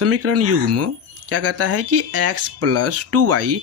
समीकरण युग्म क्या कहता है कि x प्लस 2y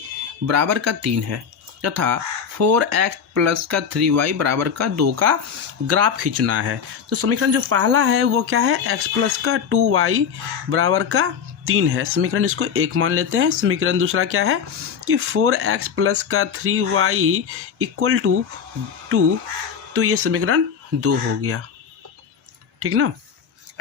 बराबर का 3 है तथा 4x प्लस का 3y बराबर का 2 का ग्राफ खींचना है। तो समीकरण जो पहला है वो क्या है, x प्लस का 2y बराबर का 3 है। समीकरण इसको 1 मान लेते हैं। समीकरण दूसरा क्या है कि 4x प्लस का 3y इक्वल टू 2, तो ये समीकरण 2 हो गया। ठीक ना,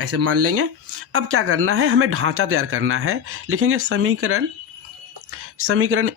ऐसे मान लेंगे। अब क्या करना है, हमें ढांचा तैयार करना है। लिखेंगे समीकरण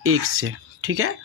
1 से। ठीक है,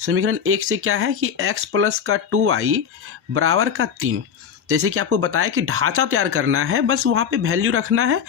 समीकरण 1 से क्या है कि x प्लस का 2y बराबर का 3। जैसे कि आपको बताया कि ढांचा तैयार करना है, बस वहाँ पे वैल्यू रखना है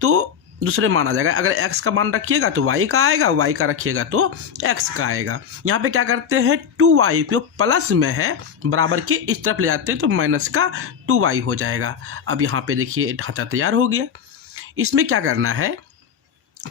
तो दूसरे मान आ जाएगा। अगर x का मान रखिएगा तो y का आएगा, y का रखिएगा तो x का आएगा। यहाँ पे क्या करते हैं, 2y जो प्लस में है बराबर के इस तरफ ले जाते हैं तो माइनस का 2y हो जाएगा। अब यहाँ पे देखिए ढांचा तैयार हो गया। इसमें क्या करना है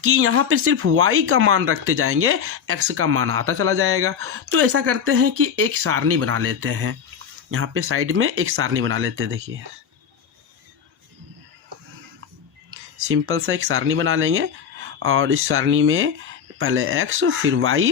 कि यहाँ पे सिर्फ y का मान रखते जाएंगे, x का मान आता चला जाएगा। तो ऐसा करते हैं कि एक सारणी बना लेते हैं। यहाँ पे साइड में एक सारणी बना लेते हैं। देखिए सिंपल सा एक सारणी बना लेंगे और इस सारणी में पहले x फिर y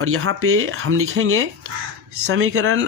और यहाँ पे हम लिखेंगे समीकरण,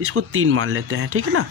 इसको 3 मान लेते हैं। ठीक है ना,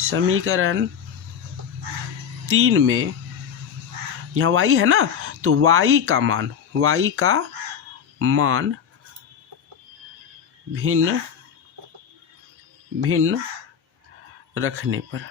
समीकरण 3 में यहाँ y है ना, तो y का मान भिन्न भिन्न रखने पर।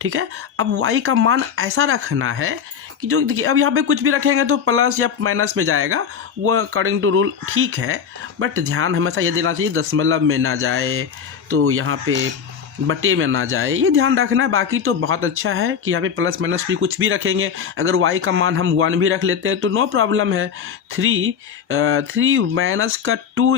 ठीक है, अब y का मान ऐसा रखना है कि जो देखिए अब यहाँ पे कुछ भी रखेंगे तो प्लस या माइनस में जाएगा, वो अकॉर्डिंग टू रूल ठीक है। बट ध्यान हमेशा ये देना चाहिए दशमलव में ना जाए, तो यहाँ पे बटे में ना जाए, ये ध्यान रखना है। बाकी तो बहुत अच्छा है कि यहाँ पे प्लस माइनस भी कुछ भी रखेंगे। अगर y का मान हम 1 भी रख लेते हैं तो नो प्रॉब्लम है। 3 माइनस का 2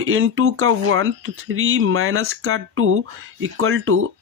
इंटू का 1, तो 3 माइनस का 2 equal to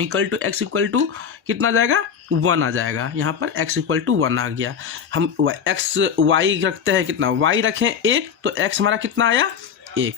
x equal to कितना आ जाएगा, 1 आ जाएगा। यहाँ पर x इक्वल टू 1 आ गया। हम y रखते हैं कितना, y रखें 1 तो x हमारा कितना आया 1।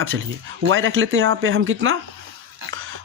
अब चलिए y रख लेते हैं यहाँ पे हम कितना,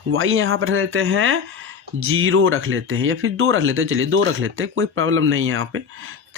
y यहाँ पर रख लेते हैं 0 रख लेते हैं या फिर 2 रख लेते हैं। चलिए 2 रख लेते हैं, कोई प्रॉब्लम नहीं है। यहाँ पे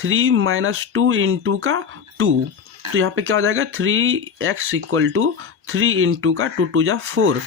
3 माइनस 2 इंटू का 2, तो यहाँ पे क्या हो जाएगा 3x इक्वल टू 3 इंटू का 2 2 जा 4,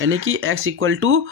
यानी कि x इक्वल टू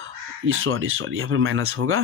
सॉरी यहाँ पर माइनस होगा,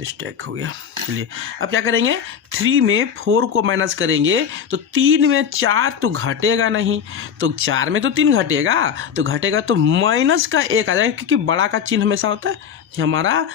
मिस्टेक हो गया। चलिए अब क्या करेंगे, 3 में 4 को माइनस करेंगे तो 3 में 4 तो घटेगा नहीं, तो 4 में तो 3 घटेगा, तो घटेगा तो माइनस का 1 आ जाएगा, क्योंकि बड़ा का चिन्ह हमेशा होता है। हमारा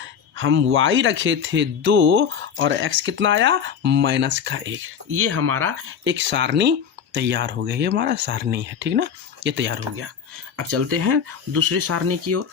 हम y रखे थे 2 और x कितना आया माइनस का 1। ये हमारा एक सारणी तैयार हो गया, ये हमारा सारणी है। ठीक ना, ये तैयार हो गया। अब चलते हैं दूसरी सारणी की ओर।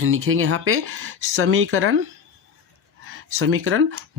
लिखेंगे यहाँ पे समीकरण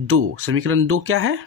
2। समीकरण 2 क्या है,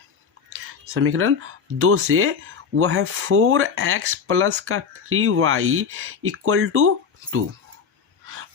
समीकरण 2 से वह है 4x प्लस का 3y इक्वल टू 2।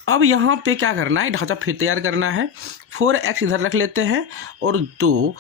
अब यहाँ पे क्या करना है, ढांचा फिर तैयार करना है। 4x इधर रख लेते हैं और 2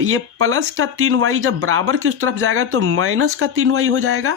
ये प्लस का 3y जब बराबर की उस तरफ जाएगा तो माइनस का 3y हो जाएगा।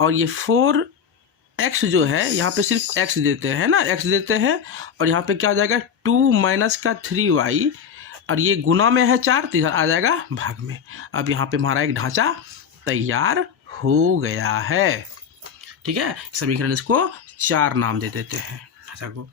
और ये 4x जो है यहाँ पे सिर्फ x देते हैं ना, x देते हैं और यहाँ पे क्या हो जाएगा 2 माइनस का 3y, और ये गुना में है 4 तो इधर आ जाएगा भाग में। अब यहाँ पे हमारा एक ढांचा तैयार हो गया है। ठीक है, समीकरण इसको 4 नाम दे देते हैं ढांचा को।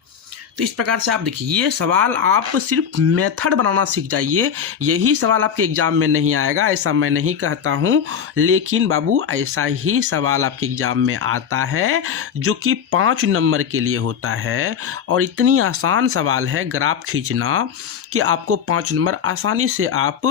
तो इस प्रकार से आप देखिए, ये सवाल आप सिर्फ मेथड बनाना सीख जाइए। यही सवाल आपके एग्जाम में नहीं आएगा, ऐसा मैं नहीं कहता हूँ, लेकिन बाबू ऐसा ही सवाल आपके एग्जाम में आता है जो कि 5 नंबर के लिए होता है। और इतनी आसान सवाल है ग्राफ खींचना कि आपको 5 नंबर आसानी से आप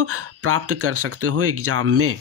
प्राप्त कर सकते हो एग्जाम में।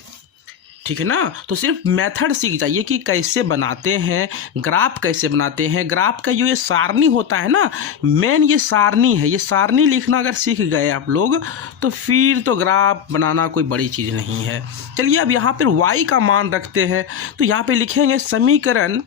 ठीक है ना, तो सिर्फ मेथड सीख जाइए कि कैसे बनाते हैं ग्राफ, कैसे बनाते हैं ग्राफ का जो ये सारणी होता है ना, मेन ये सारणी है। ये सारणी लिखना अगर सीख गए आप लोग तो फिर तो ग्राफ बनाना कोई बड़ी चीज़ नहीं है। चलिए अब यहाँ पर y का मान रखते हैं, तो यहाँ पे लिखेंगे समीकरण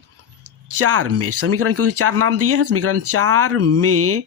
4 में, समीकरण क्योंकि 4 नाम दिए हैं, समीकरण 4 में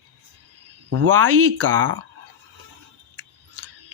y का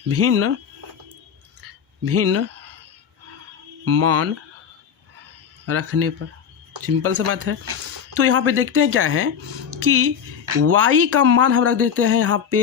भिन्न भिन्न मान रखने पर। सिंपल सा बात है। तो यहाँ पे देखते हैं क्या है कि y का मान हम रख देते हैं यहाँ पे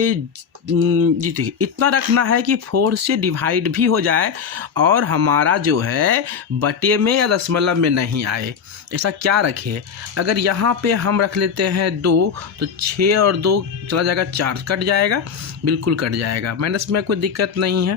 जी देखिए इतना रखना है कि 4 से डिवाइड भी हो जाए और हमारा जो है बटे में या दशमलव में नहीं आए। ऐसा क्या रखे, अगर यहाँ पे हम रख लेते हैं 2 तो 6 और 2 चला जाएगा 4, कट जाएगा, बिल्कुल कट जाएगा, माइनस में कोई दिक्कत नहीं है।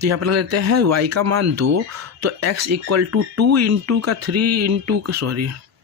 तो यहाँ पर रख लेते हैं y का मान 2, तो x इक्वल टू 2 इंटू का 3 इंटू का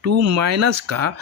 2 माइनस का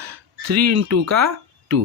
3 इंटू का 2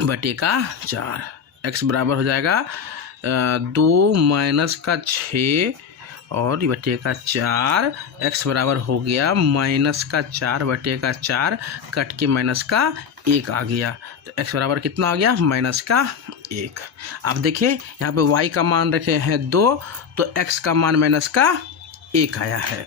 बटे का 4, x बराबर हो जाएगा 2 माइनस का 6 और बटे का 4, x बराबर हो गया माइनस का 4 बटे का 4, कट के माइनस का 1 आ गया। तो x बराबर कितना आ गया, माइनस का 1। अब देखिए यहाँ पे y का मान रखे हैं 2, तो x का मान माइनस का 1 आया है,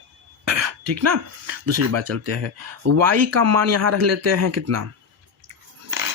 ठीक ना। दूसरी बात चलते हैं, y का मान यहाँ रख लेते हैं कितना,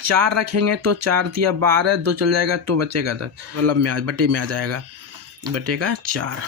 4 रखेंगे तो 4 दिया 12, 2 चल जाएगा तो बचेगा 10, मतलब में बटे में आ जाएगा, बटे का 4।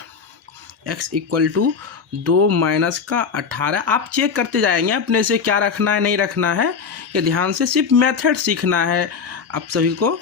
x इक्वल टू 2 माइनस का 18। आप चेक करते जाएंगे अपने से क्या रखना है नहीं रखना है, ये ध्यान से सिर्फ मेथड सीखना है आप सभी को,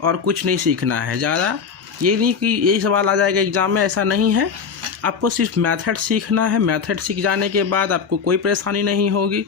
और कुछ नहीं सीखना है ज़्यादा। ये नहीं कि यही सवाल आ जाएगा एग्ज़ाम में, ऐसा नहीं है, आपको सिर्फ मेथड सीखना है। मेथड सीख जाने के बाद आपको कोई परेशानी नहीं होगी।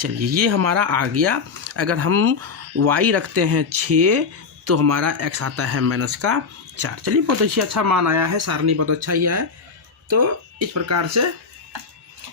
चलिए ये हमारा आ गया। अगर हम y रखते हैं 6 तो हमारा x आता है माइनस का 4। चलिए बहुत अच्छा मान आया है, सारणी बहुत अच्छा ही है। तो इस प्रकार से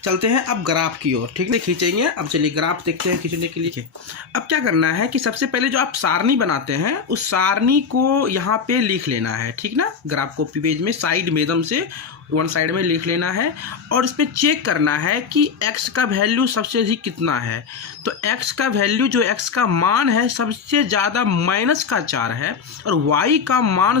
चलते हैं अब ग्राफ की ओर, ठीक है, खींचेंगे। अब चलिए ग्राफ देखते हैं खींचने के लिए। अब क्या करना है कि सबसे पहले जो आप सारणी बनाते हैं उस सारणी को यहाँ पे लिख लेना है, ठीक ना। ग्राफ कॉपी पेज में साइड में एकदम से वन साइड में लिख लेना है और इस पर चेक करना है कि x का वैल्यू सबसे अधिक कितना है। तो x का वैल्यू जो x का मान है सबसे ज़्यादा माइनस का 4 है और y का मान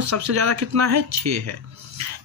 सबसे ज़्यादा कितना है, 6 है।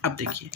अब देखिए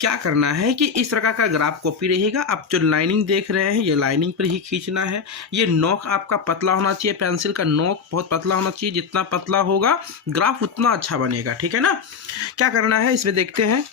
क्या करना है कि इस प्रकार का ग्राफ कॉपी रहेगा। आप जो लाइनिंग देख रहे हैं ये लाइनिंग पर ही खींचना है। ये नोक आपका पतला होना चाहिए, पेंसिल का नोक बहुत पतला होना चाहिए। जितना पतला होगा ग्राफ उतना अच्छा बनेगा, ठीक है ना। क्या करना है इसमें देखते हैं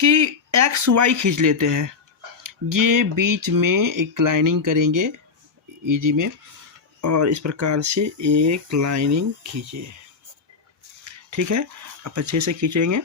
कि एक्स वाई खींच लेते हैं। ये बीच में एक लाइनिंग करेंगे इजी में और इस प्रकार से एक लाइनिंग खींचिए, ठीक है। आप अच्छे से खींचेंगे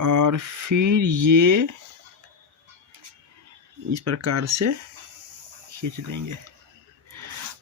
और फिर ये इस प्रकार से खींच देंगे।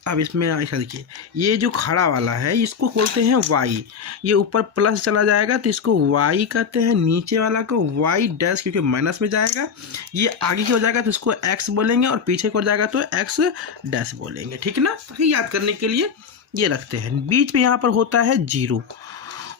अब इसमें ऐसा देखिए, ये जो खड़ा वाला है इसको बोलते हैं y। ये ऊपर प्लस चला जाएगा तो इसको y कहते हैं, नीचे वाला को y डैश क्योंकि माइनस में जाएगा। ये आगे की हो जाएगा तो इसको x बोलेंगे और पीछे को जाएगा तो x डैश बोलेंगे, ठीक है ना। ताकि याद करने के लिए ये रखते हैं। बीच में यहाँ पर होता है 0,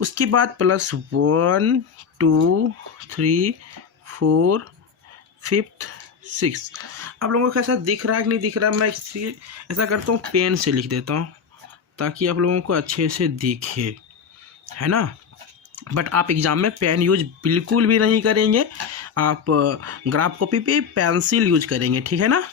उसके बाद +1 2 3 4 5 6। आप लोगों को कैसा दिख रहा है कि नहीं दिख रहा, मैं ऐसा करता हूँ पेन से लिख देता हूँ ताकि आप लोगों को अच्छे से दिखे, है ना। बट आप एग्ज़ाम में पेन यूज बिल्कुल भी नहीं करेंगे, आप ग्राफ कॉपी पे पेंसिल यूज करेंगे, ठीक है ना।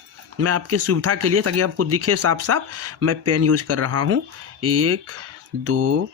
मैं आपके सुविधा के लिए ताकि आपको दिखे साफ साफ मैं पेन यूज कर रहा हूँ। 1 2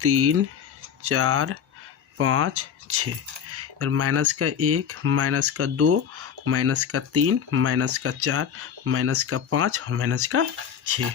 3 4 5 6 और माइनस का 1 माइनस का 2 माइनस का 3 माइनस का 4 माइनस का 5 और माइनस का 6।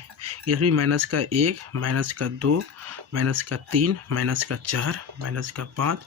ये भी माइनस का 1 माइनस का 2 माइनस का 3 माइनस का 4 माइनस का 5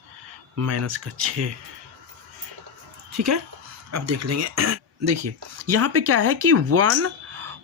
माइनस का 6, ठीक है। अब देख लेंगे। देखिए यहाँ पे क्या है कि 1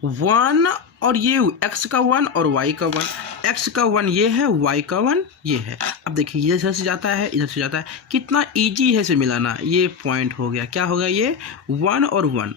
1 और ये x का 1 और y का 1, x का 1 ये है, y का 1 ये है। अब देखिए ये इधर से जाता है इधर से जाता है, कितना इजी है इसे मिलाना। ये पॉइंट हो गया, क्या होगा ये 1 और 1,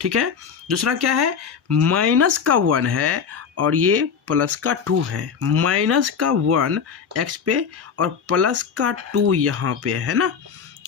ठीक है। दूसरा क्या है, माइनस का 1 है और ये प्लस का 2 है। माइनस का 1 x पे और प्लस का 2 यहाँ पे है ना।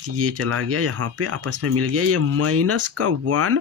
ये चला गया यहाँ पे आपस में मिल गया, ये माइनस का 1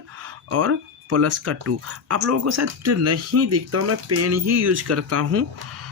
और प्लस का 2। आप लोगों को शायद नहीं दिखता, मैं पेन ही यूज करता हूँ,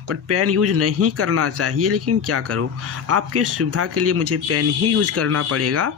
बट पेन यूज नहीं करना चाहिए, लेकिन क्या करूँ आपके सुविधा के लिए मुझे पेन ही यूज करना पड़ेगा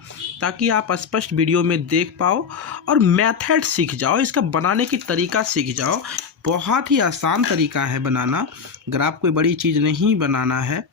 ताकि आप स्पष्ट वीडियो में देख पाओ और मेथड सीख जाओ, इसका बनाने की तरीका सीख जाओ। बहुत ही आसान तरीका है बनाना, ग्राफ कोई बड़ी चीज़ नहीं बनाना है,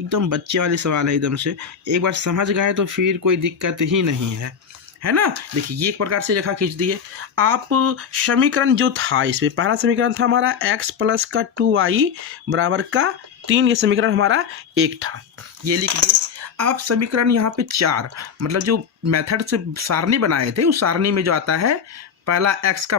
एकदम बच्चे वाले सवाल है। एकदम से एक बार समझ गए तो फिर कोई दिक्कत ही नहीं है है ना। देखिए ये एक प्रकार से रेखा खींच दी है। आप समीकरण जो था इसमें पहला समीकरण था हमारा x प्लस का 2y बराबर का 3, ये समीकरण हमारा 1 था, ये लिख दिए। आप समीकरण यहाँ पे 4 मतलब जो मेथड से सारणी बनाए थे उस सारणी में जो आता है पहला x का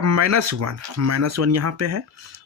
-1 यहाँ पे है,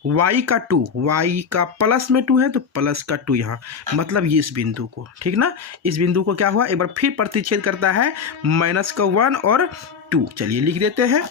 y का 2, y का प्लस में 2 है तो प्लस का 2 यहाँ, मतलब ये इस बिंदु को, ठीक ना, इस बिंदु को क्या हुआ एक बार फिर प्रतिच्छेद करता है -1 और 2। चलिए लिख देते हैं।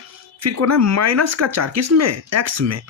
फिर को ना -4 किस में, x में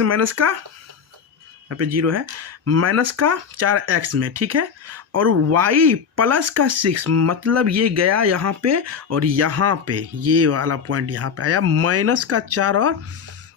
माइनस का यहाँ पे 0 है, -4x में, ठीक है। और y प्लस का 6 मतलब ये गया यहाँ पे और यहाँ पे ये वाला पॉइंट यहाँ पे आया -4 और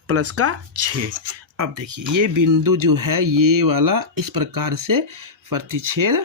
प्लस का 6। अब देखिए ये बिंदु जो है ये वाला इस प्रकार से प्रतिच्छेद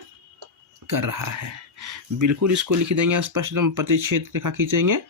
कर रहा है। बिल्कुल इसको लिख देंगे स्पष्ट, हम प्रतिच्छेद रेखा खींचेंगे।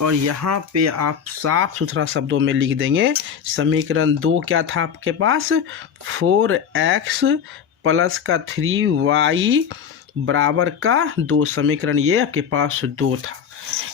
और यहाँ पे आप साफ सुथरा शब्दों में लिख देंगे समीकरण 2 क्या था आपके पास, 4x प्लस का 3y बराबर का 2, समीकरण ये आपके पास 2 था।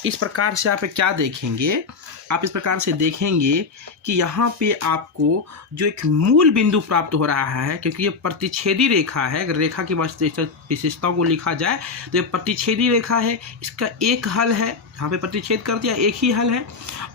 इस प्रकार से आप क्या देखेंगे, आप इस प्रकार से देखेंगे कि यहाँ पे आपको जो एक मूल बिंदु प्राप्त हो रहा है, क्योंकि ये प्रतिच्छेदी रेखा है। अगर रेखा की विशेषताओं को लिखा जाए तो ये प्रतिच्छेदी रेखा है, इसका एक हल है, यहाँ पे प्रतिच्छेद कर दिया एक ही हल है।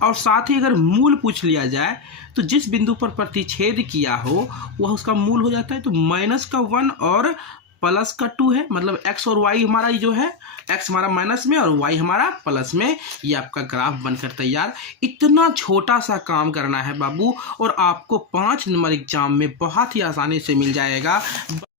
और साथ ही अगर मूल पूछ लिया जाए तो जिस बिंदु पर प्रतिच्छेद किया हो वह उसका मूल हो जाता है। तो -1 और प्लस का 2 है, मतलब x और y हमारा जो है, x हमारा माइनस में और y हमारा प्लस में, ये आपका ग्राफ बनकर तैयार। इतना छोटा सा काम करना है बाबू और आपको 5 नंबर एग्जाम में बहुत ही आसानी से मिल जाएगा।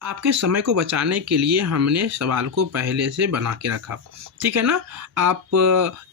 आपके समय को बचाने के लिए हमने सवाल को पहले से बना के रखा, ठीक है ना। आप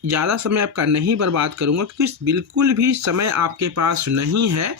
ज़्यादा समय आपका नहीं बर्बाद करूँगा क्योंकि बिल्कुल भी समय आपके पास नहीं है।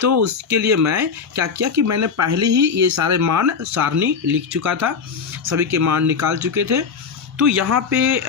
तो उसके लिए मैं क्या किया कि मैंने पहले ही ये सारे मान सारणी लिख चुका था, सभी के मान निकाल चुके थे। तो यहाँ पे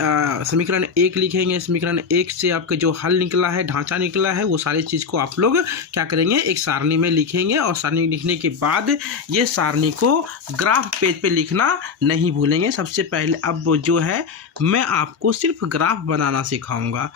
समीकरण 1 लिखेंगे, समीकरण 1 से आपका जो हल निकला है, ढांचा निकला है, वो सारी चीज़ को आप लोग क्या करेंगे एक सारणी में लिखेंगे। और सारणी लिखने के बाद ये सारणी को ग्राफ पेज पे लिखना नहीं भूलेंगे। सबसे पहले अब जो है मैं आपको सिर्फ ग्राफ बनाना सिखाऊंगा।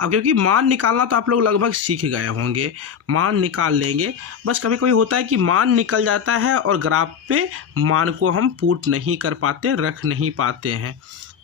अब क्योंकि मान निकालना तो आप लोग लगभग सीख गए होंगे, मान निकाल लेंगे। बस कभी कभी होता है कि मान निकल जाता है और ग्राफ पे मान को हम पुट नहीं कर पाते, रख नहीं पाते हैं,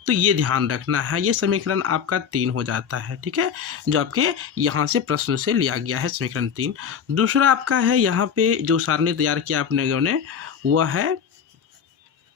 तो ये ध्यान रखना है। ये समीकरण आपका 3 हो जाता है, ठीक है, जो आपके यहाँ से प्रश्न से लिया गया है समीकरण 3। दूसरा आपका है यहाँ पे जो सारणी तैयार किया आपने ने, वह है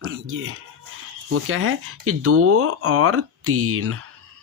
ये, वो क्या है कि 2 और 3,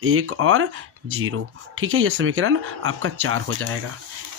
1 और 0, ठीक है। ये समीकरण आपका 4 हो जाएगा।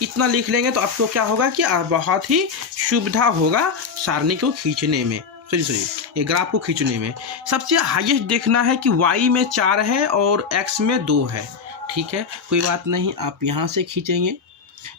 इतना लिख लेंगे तो आपको क्या होगा कि बहुत ही सुविधा होगा सारणी को खींचने में, ये ग्राफ को खींचने में। सबसे हाईएस्ट देखना है कि y में 4 है और x में 2 है, ठीक है, कोई बात नहीं, आप यहाँ से खींचेंगे।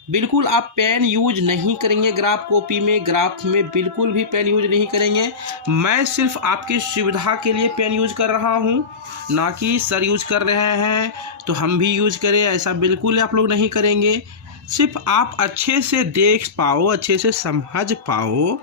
बिल्कुल आप पेन यूज नहीं करेंगे ग्राफ कॉपी में, ग्राफ में बिल्कुल भी पेन यूज नहीं करेंगे। मैं सिर्फ आपकी सुविधा के लिए पेन यूज कर रहा हूँ, ना कि सर यूज कर रहे हैं तो हम भी यूज करें, ऐसा बिल्कुल आप लोग नहीं करेंगे। सिर्फ आप अच्छे से देख पाओ, अच्छे से समझ पाओ,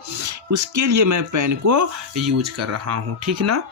उसके लिए मैं पेन को यूज कर रहा हूँ, ठीक ना।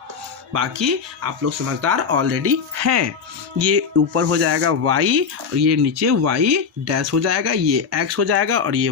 बाकी आप लोग समझदार ऑलरेडी हैं। ये ऊपर हो जाएगा y और ये नीचे y डैश हो जाएगा, ये x हो जाएगा और ये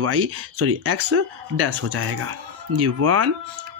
x डैश हो जाएगा। ये 1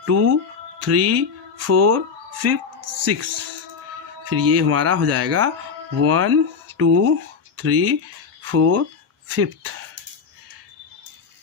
2 3 4 5 6, फिर ये हमारा हो जाएगा 1 2 3 4 5,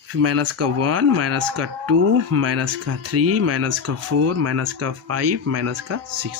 फिर माइनस का 1 माइनस का 2 माइनस का 3 माइनस का 4 माइनस का 5 माइनस का 6,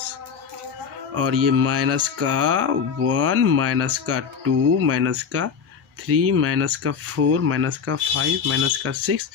और ये माइनस का 1 माइनस का 2 माइनस का 3 माइनस का 4 माइनस का 5 माइनस का 6,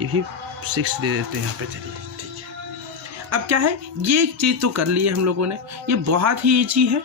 ये भी 6 दे देते हैं यहाँ पे। चलिए ठीक है। अब क्या है, ये एक चीज़ तो कर ली है हम लोगों ने, ये बहुत ही ईजी है।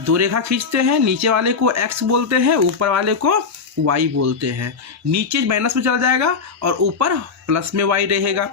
2 रेखा खींचते हैं, नीचे वाले को x बोलते हैं, ऊपर वाले को y बोलते हैं। नीचे माइनस में चला जाएगा और ऊपर प्लस में y रहेगा।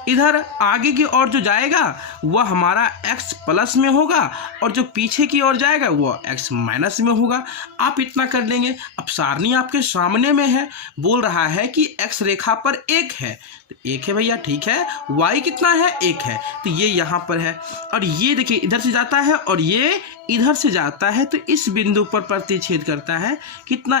इधर आगे की ओर जो जाएगा वह हमारा x प्लस में होगा और जो पीछे की ओर जाएगा वह x माइनस में होगा। आप इतना कर लेंगे। अब सारणी आपके सामने में है, बोल रहा है कि x रेखा पर 1 है, तो 1 है भैया, ठीक है। y कितना है? 1 है, तो ये यहाँ पर है। और ये देखिए इधर से जाता है और ये इधर से जाता है, तो इस बिंदु पर प्रतिच्छेद करता है। कितना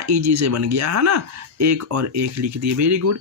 इजी से बन गया है ना, 1 और 1 लिख दिए, वेरी गुड।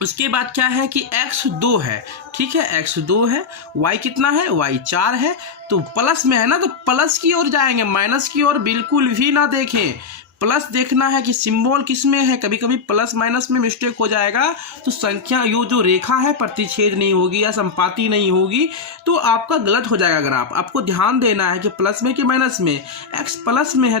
उसके बाद क्या है कि x 2 है, ठीक है, x 2 है, y कितना है? y 4 है, तो प्लस में है ना, तो प्लस की ओर जाएंगे, माइनस की ओर बिल्कुल भी ना देखें। प्लस देखना है कि सिंबल किस में है। कभी कभी प्लस माइनस में मिस्टेक हो जाएगा तो संख्या यो जो रेखा है प्रतिच्छेद नहीं होगी या संपाती नहीं होगी, तो आपका गलत हो जाएगा ग्राफ। आपको ध्यान देना है कि प्लस में कि माइनस में। x प्लस में है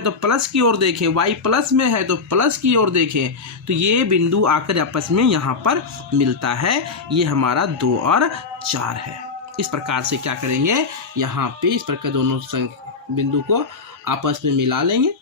तो प्लस की ओर देखें, y प्लस में है तो प्लस की ओर देखें, तो ये बिंदु आकर आपस में यहाँ पर मिलता है। ये हमारा 2 और 4 है। इस प्रकार से क्या करेंगे, यहाँ पे इस प्रकार दोनों बिंदु को आपस में मिला लेंगे,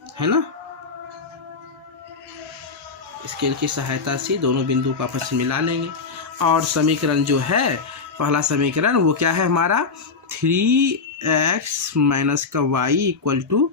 है ना। स्केल की सहायता से दोनों बिंदु को आपस में मिला लेंगे और समीकरण जो है, पहला समीकरण वो क्या है हमारा, 3x माइनस का y इक्वल टू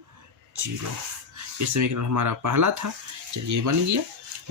0। ये समीकरण हमारा पहला था, चलिए बन गया।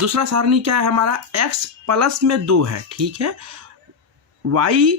दूसरा सारणी क्या है हमारा, x प्लस में 2 है, ठीक है, y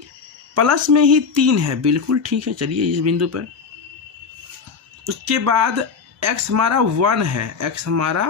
प्लस में ही 3 है, बिल्कुल ठीक है, चलिए इस बिंदु पर। उसके बाद x हमारा 1 है, x हमारा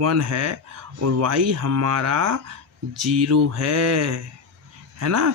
1 है और y हमारा 0 है ना।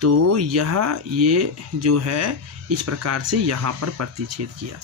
तो ये जो है इस प्रकार से यहाँ पर प्रतिच्छेद किया।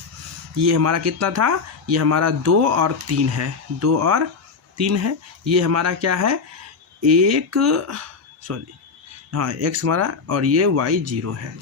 ये हमारा कितना था, ये हमारा 2 और 3 है, 2 और 3 है। ये हमारा क्या है, x हमारा और ये y 0 है।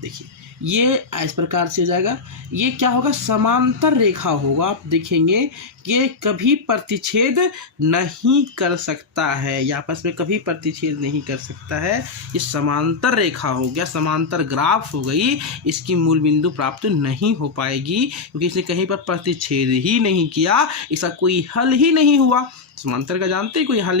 देखिए ये इस प्रकार से हो जाएगा। ये क्या होगा, समांतर रेखा होगा। आप देखेंगे कि कभी प्रतिच्छेद नहीं कर सकता है, या आपस में कभी प्रतिच्छेद नहीं कर सकता है। ये समांतर रेखा हो गया, समांतर ग्राफ हो गई। इसकी मूल बिंदु प्राप्त नहीं हो पाएगी क्योंकि इसने कहीं पर प्रतिच्छेद ही नहीं किया, इसका कोई हल ही नहीं हुआ। समांतर का जानते हैं कोई हल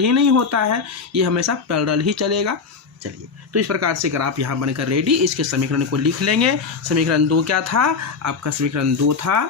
ही नहीं होता है, ये हमेशा पैरेलल ही चलेगा। चलिए, तो इस प्रकार से ग्राफ यहाँ बनकर रेडी। इसके समीकरण को लिख लेंगे। समीकरण 2 क्या था आपका, समीकरण 2 था,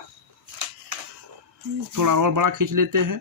थोड़ा और बड़ा खींच लेते हैं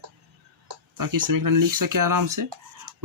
ताकि समीकरण लिख सके आराम से।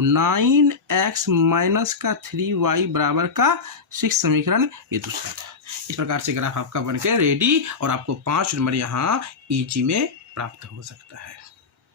9x माइनस का 3y बराबर का 6 समीकरण ये दूसरा था। इस प्रकार से ग्राफ आपका बनकर रेडी और आपको 5 नंबर यहाँ ईजी में प्राप्त हो सकता है।